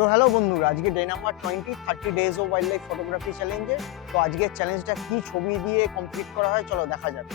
তো হ্যালো বন্ধুরা, আজকে day number 20 30 days of wild life photography চ্যালেঞ্জে। তো আজকের চ্যালেঞ্জটা কি ছবি দিয়ে কমপ্লিট করা হয় চলো দেখা যাক।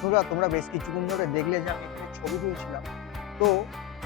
বন্ধুরা, তোমরা বেশ কিছুক্ষণ ধরে দেখলে যে আমি এখানে ছবি তুলছিলাম। তো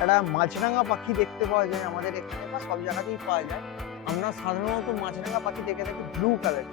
একটা মাছরাঙা পাখি দেখতে পাওয়া যায় আমাদের এখানে, বা সব জায়গাতেই পাওয়া যায়। আমরা সাধারণত মাছরাঙা পাখি দেখে থাকি ব্লু কালার,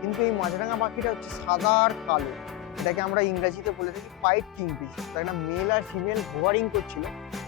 কিন্তু এই মাছরাঙা পাখিটা হচ্ছে সাদা আর কালো। এটাকে আমরা ইংরেজিতে বলে থাকি হোয়াইট কিংফিশার। তো একটা মেল আর ফিমেল হোভারিং করছিল।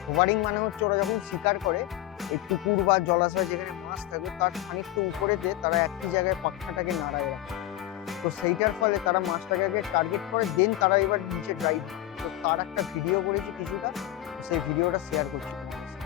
হোভারিং মানে হচ্ছে ওরা যখন শিকার করে এই পুকুর বা জলাশয় যেখানে মাছ থাকবে তার খানিকটা উপরেতে তারা একই জায়গায় পাখাটাকে নাড়ায় রাখে। তো সেইটার ফলে তারা মাছটাকে আগে টার্গেট করে, দেন তারা এবার নিচে ড্রাইভ। তো তার একটা ভিডিও করেছি কিছুটা, সেই ভিডিওটা শেয়ার করছি তোমাদের সাথে।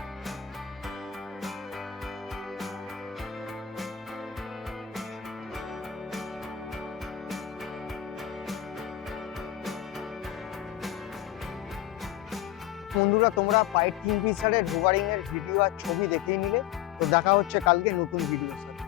বন্ধুরা, তোমরা হোয়াইট কিংফিশারের হোভারিং এর ভিডিও আর ছবি দেখেই নিলে। তো দেখা হচ্ছে কালকে নতুন ভিডিওর সাথে।